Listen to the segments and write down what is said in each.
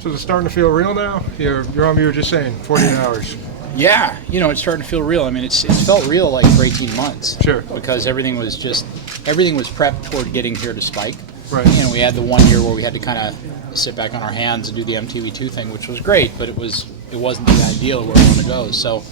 So it's starting to feel real now? You were just saying 48 hours. Yeah, it's starting to feel real. I mean, it's felt real like for 18 months. Sure. Because everything was prepped toward getting here to Spike. Right. We had the 1 year where we had to kind of sit back on our hands and do the MTV2 thing, which was great, but it wasn't the ideal where we want to go. So,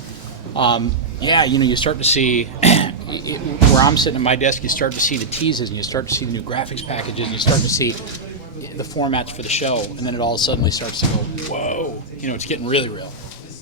you start to see where I'm sitting at my desk. You start to see the teases, and you start to see the new graphics packages, and you start to see the formats for the show, and then it all suddenly starts to go, whoa! It's getting really real.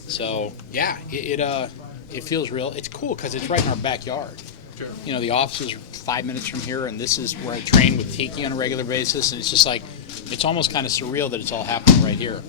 So yeah, it feels real. It's cool because it's right in our backyard. Sure. The office is 5 minutes from here, and this is where I train with Tiki on a regular basis, and it's just like, it's almost kind of surreal that it's all happening right here.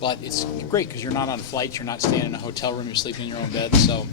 But it's great because you're not on flights, you're not staying in a hotel room, you're sleeping in your own bed, so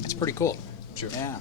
it's pretty cool. Sure. Yeah.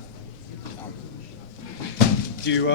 Do you,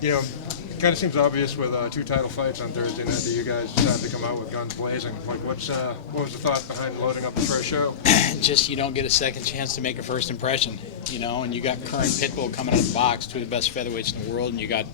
it kind of seems obvious with 2 title fights on Thursday night that you guys decided to come out with guns blazing. Like, what was the thought behind loading up the first show? Just you don't get a second chance to make a first impression, and you got Curran Pitbull coming out of the box, 2 of the best featherweights in the world, and you got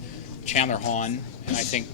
Chandler Hahn, and I think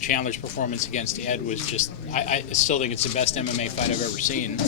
Chandler's performance against Ed was just, I still think it's the best MMA fight I've ever seen,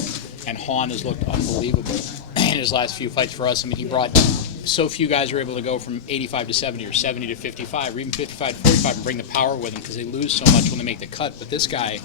and Hahn has looked unbelievable in his last few fights for us. I mean, he brought, so few guys are able to go from 85 to 70 or 70 to 55 or even 55 to 45 and bring the power with them because they lose so much when they make the cut. But this guy,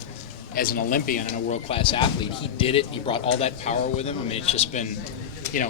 as an Olympian and a world-class athlete, he did it. He brought all that power with him. I mean, it's just been,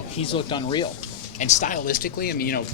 he's looked unreal. And stylistically, I mean,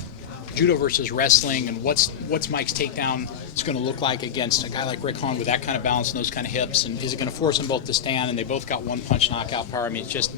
judo versus wrestling, and what's Mike's takedown is going to look like against a guy like Rick Hahn with that kind of balance and those kind of hips, and is it going to force them both to stand? And they both got one-punch knockout power. I mean, it's just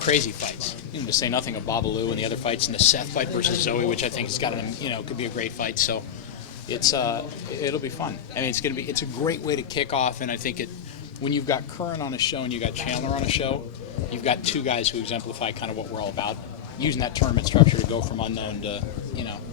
crazy fights. To say nothing of Babalu and the other fights, and the Seth fight versus Zoe, which I think has got could be a great fight. So it'll be fun. I mean, it's a great way to kick off, and I think when you've got Curran on a show and you got Chandler on a show, you've got 2 guys who exemplify kind of what we're all about, using that tournament structure to go from unknown to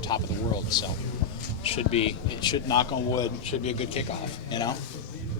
top of the world. So it should, knock on wood, should be a good kickoff.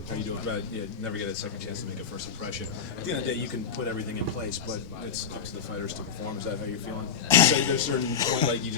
How you doing? About never get a second chance to make a first impression. At the end of the day, you can put everything in place, but it's up to the fighters to perform. Is that how you're feeling? So there's a certain point, like you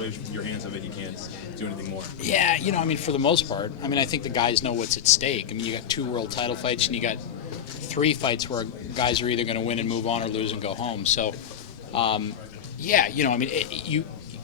wave your hands of it, you can't do anything more. Yeah, I mean, for the most part, I mean, I think the guys know what's at stake. I mean, you got 2 world title fights, and you got 3 fights where guys are either going to win and move on or lose and go home. So, I mean,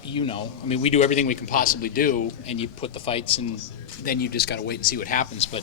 I mean, we do everything we can possibly do, and you put the fights, and then you just got to wait and see what happens. But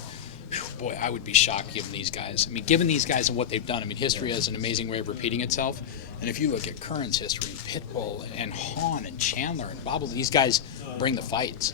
boy, I would be shocked given these guys. I mean, given these guys and what they've done. I mean, history has an amazing way of repeating itself. And if you look at Curran's history, Pitbull and Hahn and Chandler and Bobble, these guys bring the fights.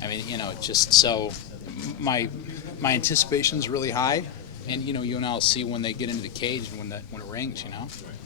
I mean, just so my anticipation's really high. And you and I'll see when they get into the cage and when it rings.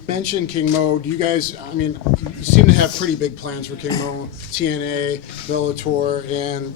Mentioned King Mo. Do you guys? I mean, you seem to have pretty big plans for King Mo, TNA, Bellator, and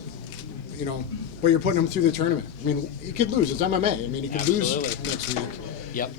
but you're putting him through the tournament. I mean, he could lose. It's MMA. I mean, he could lose next week. Yep.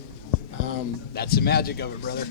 That's the magic of it, brother.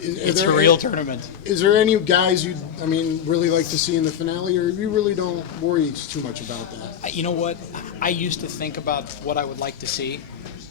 It's a real tournament. Is there any guys you, really like to see in the finale, or you really don't worry too much about that? You know what? I used to think about what I would like to see,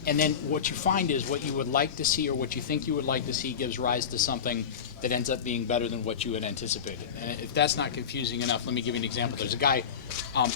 and then what you find is what you would like to see or what you think you would like to see gives rise to something that ends up being better than what you had anticipated. And if that's not confusing enough, let me give you an example. There's a guy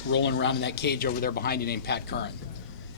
rolling around in that cage over there behind you named Pat Curran.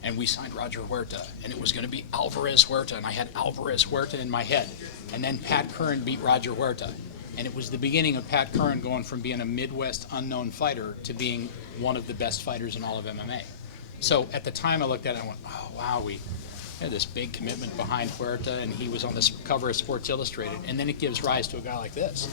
And we signed Roger Huerta, and it was going to be Alvarez Huerta, and I had Alvarez Huerta in my head. And then Pat Curran beat Roger Huerta. And it was the beginning of Pat Curran going from being a Midwest unknown fighter to being one of the best fighters in all of MMA. So at the time I looked at it and I went, oh, wow, we had this big commitment behind Huerta, and he was on the cover of Sports Illustrated. And then it gives rise to a guy like this.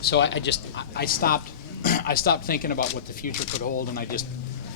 So I stopped thinking about what the future could hold, and I just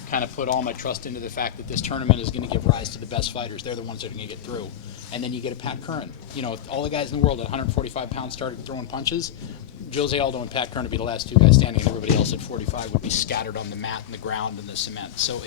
kind of put all my trust into the fact that this tournament is going to give rise to the best fighters. They're the ones that are going to get through. And then you get a Pat Curran. If all the guys in the world at 145 pounds started throwing punches, Jose Aldo and Pat Curran would be the last 2 guys standing, and everybody else at 45 would be scattered on the mat and the ground and the cement. So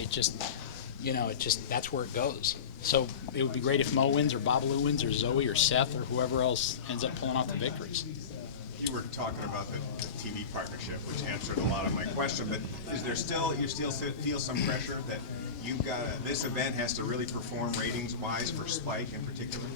that's where it goes. So it would be great if Mo wins or Babalu wins or Zoe or Seth or whoever else ends up pulling off the victories. You were talking about the TV partnership, which answered a lot of my question, but is there still, you still feel some pressure that this event has to really perform ratings-wise for Spike in particular?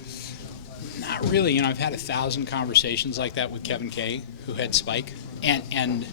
Not really. I've had 1,000 conversations like that with Kevin Kay, who had Spike, and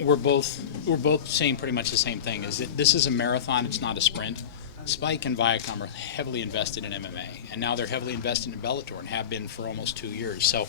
we're both saying pretty much the same thing: is that this is a marathon, it's not a sprint. Spike and Viacom are heavily invested in MMA, and now they're heavily invested in Bellator and have been for almost 2 years. So,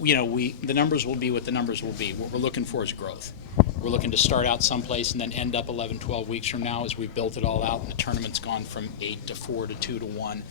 the numbers will be what the numbers will be. What we're looking for is growth. We're looking to start out someplace and then end up 11, 12 weeks from now as we've built it all out and the tournament's gone from 8 to 4 to 2 to 1,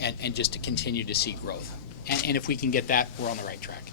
and just to continue to see growth. And if we can get that, we're on the right track.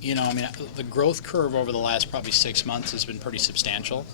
The growth curve over the last probably 6 months has been pretty substantial.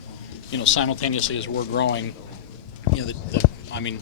Simultaneously as we're growing,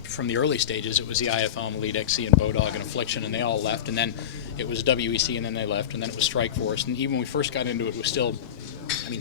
from the early stages, it was the IFL and Elite XC and Bodog and Affliction, and they all left, and then it was WEC, and then they left, and then it was Strikeforce, and even when we first got into it, it was still,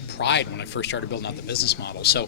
Pride when I first started building out the business model. So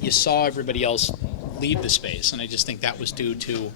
you saw everybody else leave the space, and I just think that was due to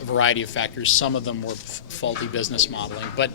a variety of factors. Some of them were faulty business modeling, but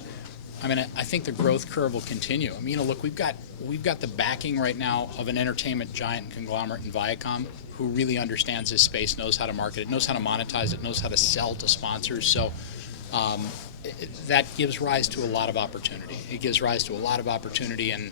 I think the growth curve will continue. Look, we've got the backing right now of an entertainment giant conglomerate in Viacom who really understands this space, knows how to market it, knows how to monetize it, knows how to sell to sponsors. So that gives rise to a lot of opportunity. It gives rise to a lot of opportunity in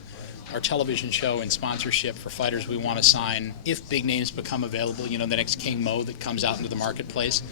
our television show and sponsorship for fighters we want to sign. If big names become available, the next King Mo that comes out into the marketplace,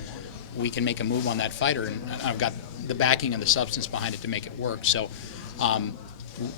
we can make a move on that fighter, and I've got the backing and the substance behind it to make it work. So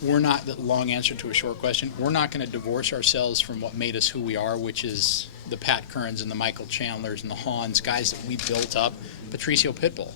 we're not, the long answer to a short question, we're not going to divorce ourselves from what made us who we are, which is the Pat Currans and the Michael Chandlers and the Hans, guys that we built up. Patricio Pitbull.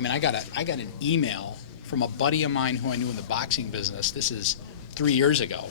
I got an email from a buddy of mine who I knew in the boxing business. This is 3 years ago,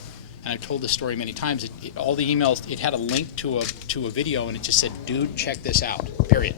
and I've told this story many times. All the emails, it had a link to a video, and it just said, "Dude, check this out." Period.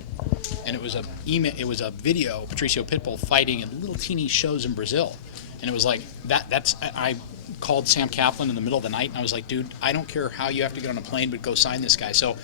And it was a video, Patricio Pitbull fighting in little teeny shows in Brazil, and it was like that. I called Sam Kaplan in the middle of the night, and I was like, "Dude, I don't care how you have to get on a plane, but go sign this guy." So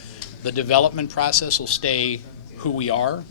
the development process will stay who we are,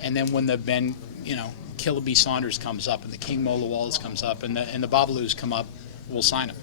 and then when the Killaby Saunders comes up, and the King Mola Walls comes up, and the Babaloos come up, we'll sign them,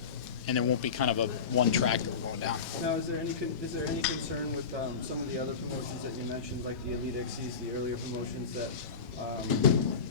and there won't be kind of a one track that we're going down. Now, is there any concern with some of the other promotions that you mentioned, like the Elite XCs, the earlier promotions that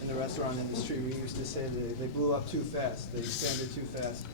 in the restaurant industry we used to say they blew up too fast, they expanded too fast?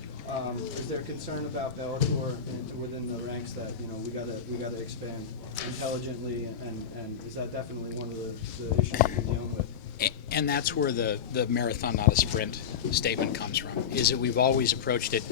Is there concern about Bellator within the ranks that we gotta expand intelligently, and is that definitely one of the issues that we're dealing with? And that's where the marathon, not a sprint statement comes from, is that we've always approached it.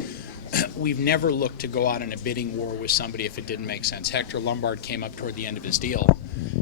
We've never looked to go out in a bidding war with somebody if it didn't make sense. Hector Lombard came up toward the end of his deal,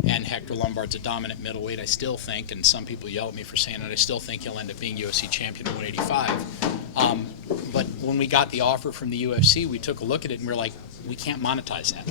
and Hector Lombard's a dominant middleweight, I still think, and some people yell at me for saying it, I still think he'll end up being UFC champion at 185. But when we got the offer from the UFC, we took a look at it and we were like, we can't monetize that.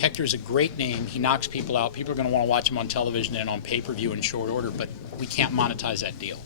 Hector's a great name. He knocks people out. People are going to want to watch him on television and on pay-per-view in short order, but we can't monetize that deal.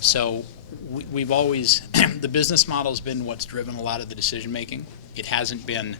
So we've always, the business model has been what's driven a lot of the decision-making. It hasn't been,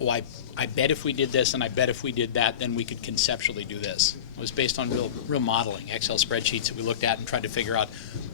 I bet if we did this and I bet if we did that, then we could conceptually do this. It was based on real modeling, Excel spreadsheets that we looked at and tried to figure out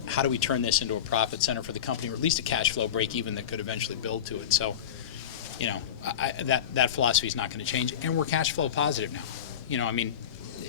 how do we turn this into a profit center for the company, or at least a cash flow break even that could eventually build to it. So, that philosophy is not going to change, and we're cash flow positive now.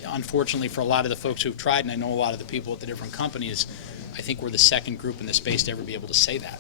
Unfortunately for a lot of the folks who've tried, and I know a lot of the people at the different companies, I think we're the second group in the space to ever be able to say that,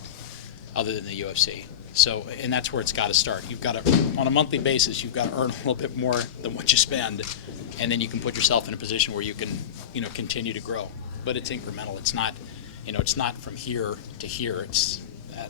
other than the UFC. So, and that's where it's got to start. You've got to, on a monthly basis, you've got to earn a little bit more than what you spend, and then you can put yourself in a position where you can, continue to grow. But it's incremental. It's not, it's not from here to here. It's that,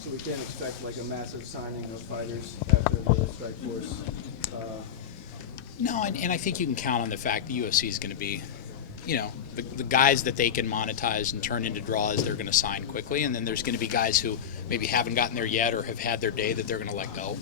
So we can't expect like a massive signing of fighters after the Strikeforce. No, and I think you can count on the fact the UFC is going to be, the guys that they can monetize and turn into draws, they're going to sign quickly, and then there's going to be guys who maybe haven't gotten there yet or have had their day that they're going to let go.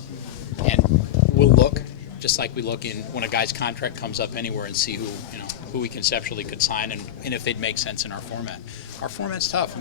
And we'll look, just like we look in when a guy's contract comes up anywhere, and see who we conceptually could sign, and if they'd make sense in our format. Our format's tough.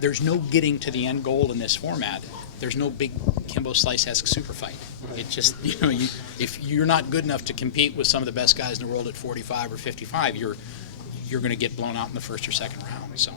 There's no getting to the end goal in this format. There's no big Kimbo Slice-esque super fight. It just, if you're not good enough to compete with some of the best guys in the world at 45 or 55, you're going to get blown out in the first or second round. So,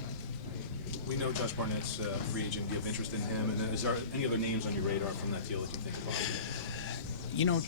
we know Josh Barnett's free agent. Do you have interest in him? And is there any other names on your radar from that deal that you think about?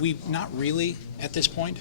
We've not really at this point.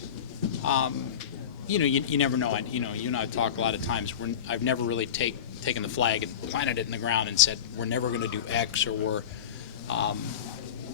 You never know. You and I talk a lot of times. I've never really taken the flag and planted it in the ground and said we're never going to do X, or we're.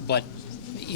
But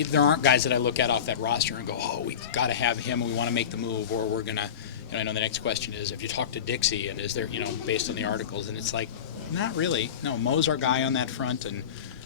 there aren't guys that I look at off that roster and go, oh, we've got to have him, and we want to make the move, or we're gonna. I know the next question is, if you talk to Dixie, and is there, based on the articles, and it's like, not really. No, Mo's our guy on that front, and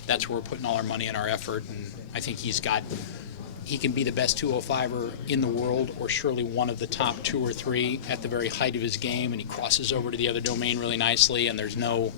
that's where we're putting all our money and our effort. And I think he can be the best 205er in the world, or surely one of the top 2 or 3 at the very height of his game, and he crosses over to the other domain really nicely, and there's no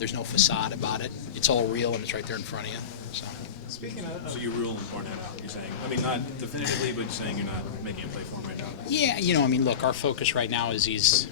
facade about it. It's all real, and it's right there in front of you. So. Speaking of, so you're ruling Barnett out, you're saying? I mean, not definitively, but you're saying you're not making a play for him right now? Yeah, look, our focus right now is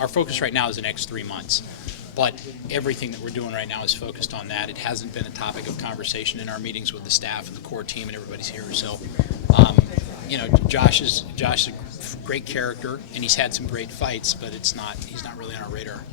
our focus right now is the next 3 months. But everything that we're doing right now is focused on that. It hasn't been a topic of conversation in our meetings with the staff and the core team, and everybody's here. So, Josh is a great character, and he's had some great fights, but he's not really on our radar.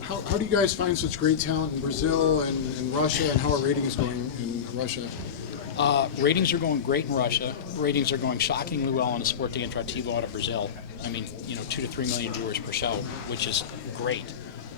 How do you guys find such great talent in Brazil and Russia, and how are ratings going in Russia? Ratings are going great in Russia. Ratings are going shockingly well on Esporte Interativo out of Brazil. I mean, 2 to 3 million viewers per show, which is great.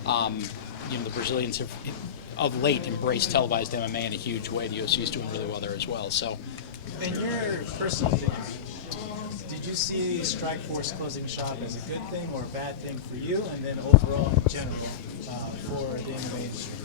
The Brazilians have, of late, embraced televised MMA in a huge way. The UFC is doing really well there as well. So, in your personal opinion, did you see Strikeforce closing shop as a good thing or a bad thing for you, and then overall in general for the MMA industry?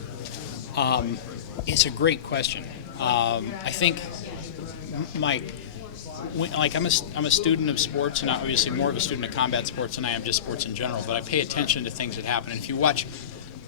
it's a great question. I think, Mike, I'm a student of sports, and obviously more of a student of combat sports than I am just sports in general, but I pay attention to things that happen. And if you watch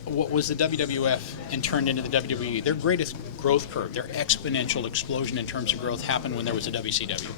what was the WWF and turned into the WWE, their greatest growth curve, their exponential explosion in terms of growth happened when there was a WCW.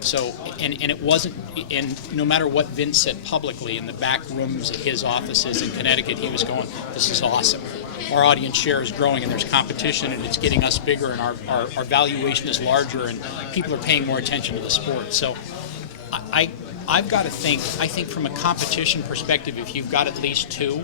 So, and it wasn't, and no matter what Vince said publicly in the back rooms of his offices in Connecticut, he was going, this is awesome. Our audience share is growing, and there's competition, and it's getting us bigger, and our valuation is larger, and people are paying more attention to the sport. So I've got to think, I think from a competition perspective, if you've got at least 2,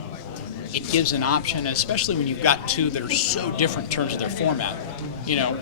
it gives an option, especially when you've got 2 that are so different in terms of their format.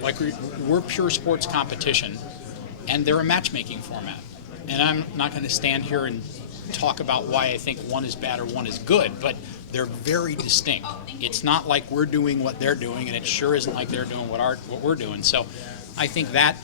Like we're pure sports competition, and they're a matchmaking format. And I'm not going to stand here and talk about why I think one is bad or one is good, but they're very distinct. It's not like we're doing what they're doing, and it sure isn't like they're doing what we're doing. So I think that,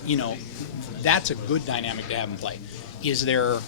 that's a good dynamic to have in play. Is there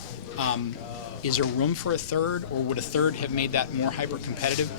room for a third, or would a third have made that more hyper-competitive?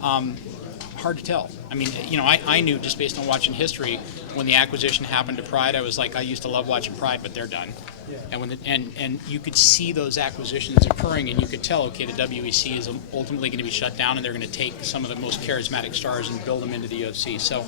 Hard to tell. I mean, I knew just based on watching history, when the acquisition happened to Pride, I was like, I used to love watching Pride, but they're done. And when and you could see those acquisitions occurring, and you could tell, okay, the WEC is ultimately going to be shut down, and they're going to take some of the most charismatic stars and build them into the UFC. So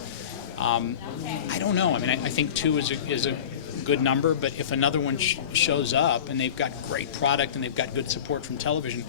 I don't know. I mean, I think 2 is a good number, but if another one shows up and they've got great product and they've got good support from television,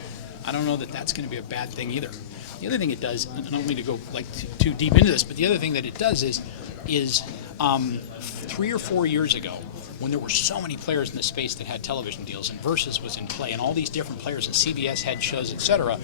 I don't know that that's going to be a bad thing either. The other thing it does, and I don't mean to go too deep into this, but the other thing that it does is 3 or 4 years ago, when there were so many players in the space that had television deals, and Versus was in play, and all these different players, and CBS had shows, etc.,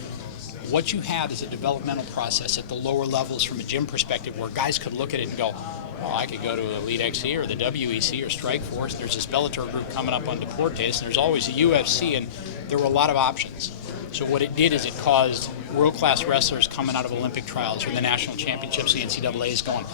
what you had is a developmental process at the lower levels from a gym perspective, where guys could look at it and go, well, I could go to Elite XC or the WEC or Strikeforce. There's this Bellator group coming up on Deportes, and there's always a UFC, and there were a lot of options. So what it did is it caused world-class wrestlers coming out of Olympic trials or the national championships, the NCAA is going,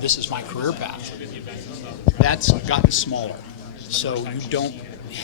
this is my career path. That's gotten smaller. So you don't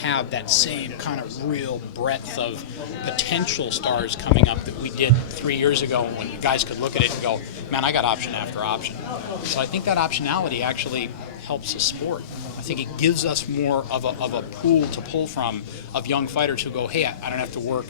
have that same kind of real breadth of potential stars coming up that we did 3 years ago, when guys could look at it and go, man, I got option after option. So I think that optionality actually helps the sport. I think it gives us more of a pool to pull from of young fighters who go, hey, I don't have to work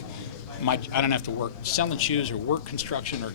selling shoes or work construction or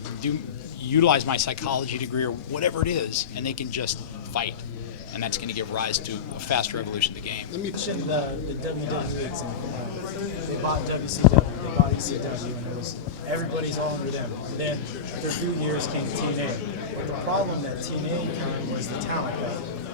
utilize my psychology degree or whatever it is, and they can just fight. And that's going to give rise to a faster evolution of the game. You mentioned the WWE example. They bought WCW, they bought ECW, and it was everybody's all under them. And then after a few years came TNA. But the problem that TNA encountered was the talent.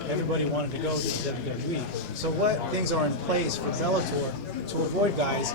Everybody wanted to go to WWE. So what things are in place for Bellator to avoid guys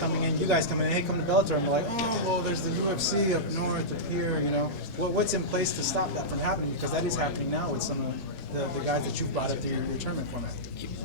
coming in, you guys coming in, hey, come to Bellator, and they're like, oh, well, there's the UFC up north, up here, What's in place to stop that from happening? Because that is happening now with some of the guys that you've brought up to your tournament format.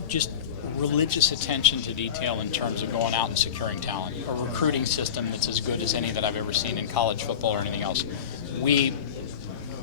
Just religious attention to detail in terms of going out and securing talent. A recruiting system that's as good as any that I've ever seen in college football or anything else.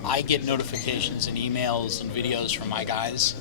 I get notifications and emails and videos from my guys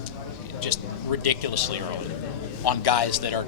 just ridiculously early on guys that are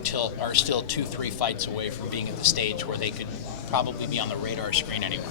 still 2-3 fights away from being at the stage where they could probably be on the radar screen anywhere.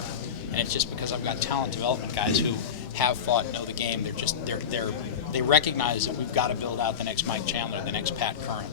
And it's just because I've got talent development guys who have fought, know the game. They recognize that we've got to build out the next Mike Chandler, the next Pat Curran.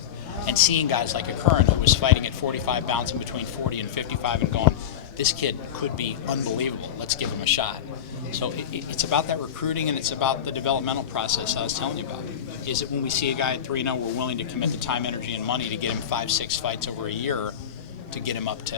And seeing guys like a Curran who was fighting at 45, bouncing between 40 and 55 and going, this kid could be unbelievable, let's give him a shot. So it's about that recruiting, and it's about the developmental process I was telling you about. Is it when we see a guy at 3-0, we're willing to commit the time, energy, and money to get him 5-6 fights over a year to get him up to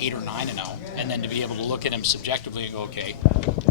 8 or 9-0, and then to be able to look at him subjectively and go, okay,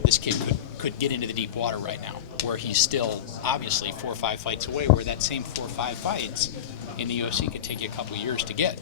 this kid could get into the deep water right now, where he's still obviously 4 or 5 fights away, where that same 4 or 5 fights in the UFC could take you a couple of years to get.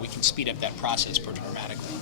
We can speed up that process pretty dramatically.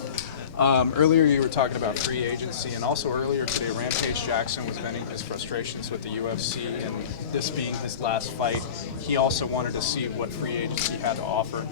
Earlier you were talking about free agency, and also earlier today Rampage Jackson was venting his frustrations with the UFC, and this being his last fight, he also wanted to see what free agency had to offer.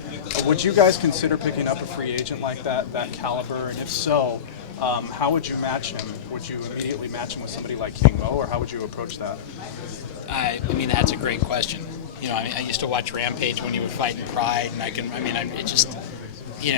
Would you guys consider picking up a free agent like that caliber, and if so, how would you match him? Would you immediately match him with somebody like King Mo, or how would you approach that? I mean, that's a great question. I used to watch Rampage when he would fight in Pride, and it just...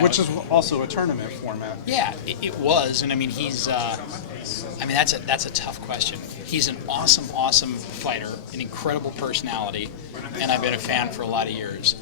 Which is also a tournament format. Yeah, it was, and he's. That's a tough question. He's an awesome fighter, an incredible personality, and I've been a fan for a lot of years.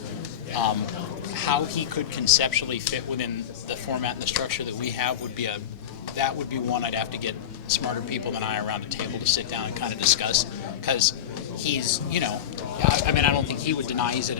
How he could conceptually fit within the format and the structure that we have would be one I'd have to get smarter people than I around a table to sit down and kind of discuss, because he's, I don't think he would deny he's at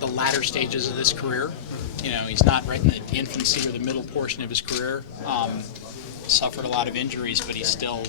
the latter stages of this career. He's not right in the infancy or the middle portion of his career. Suffered a lot of injuries, but he's still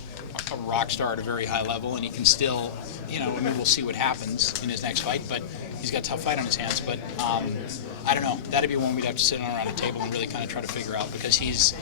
a rock star at a very high level, and he can still, we'll see what happens in his next fight, but he's got a tough fight on his hands. But I don't know. That'd be one we'd have to sit around a table and really kind of try to figure out, because he's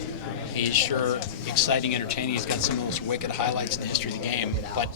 sure exciting, entertaining. He's got some of those wicked highlights in the history of the game, but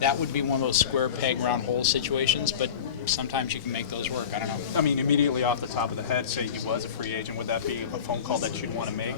that would be one of those square peg round hole situations, but sometimes you can make those work. I don't know. Immediately off the top of the head, say he was a free agent, would that be a phone call that you'd want to make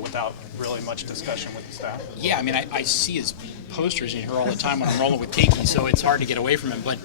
without really much discussion with the staff? Yeah, I see his posters in here all the time when I'm rolling with Kinky, so it's hard to get away from him. But,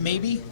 maybe.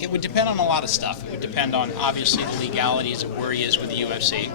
It would depend on a lot of stuff. It would depend on, obviously, the legalities of where he is with the UFC.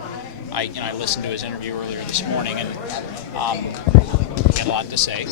I listened to his interview earlier this morning, and he had a lot to say.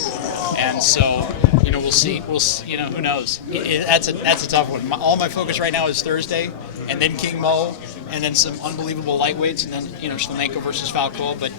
And so, we'll see. Who knows? That's a tough one. All my focus right now is Thursday, and then King Mo, and then some unbelievable lightweights, and then, Shlemenko versus Falcao. But,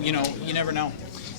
you never know.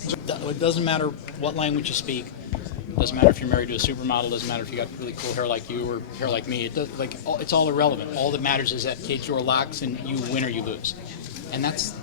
It doesn't matter what language you speak. It doesn't matter if you're married to a supermodel. It doesn't matter if you got really cool hair like you or hair like me. It's all irrelevant. All that matters is that cage door locks, and you win or you lose. And that's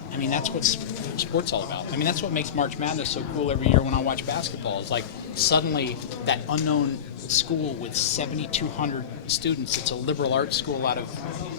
what sport's all about. That's what makes March Madness so cool every year when I watch basketball. It's like suddenly that unknown school with 7,200 students, it's a liberal arts school out of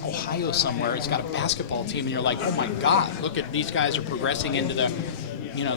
Ohio somewhere, it's got a basketball team, and you're like, oh my God, look at these guys are progressing into the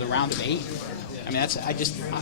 round of 8.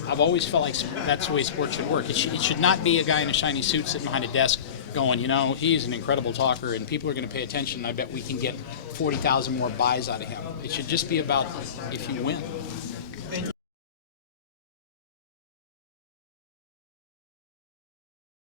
I've always felt like that's the way sports should work. It should not be a guy in a shiny suit sitting behind a desk going, he's an incredible talker and people are going to pay attention. I bet we can get 40,000 more buys out of him. It should just be about if you win.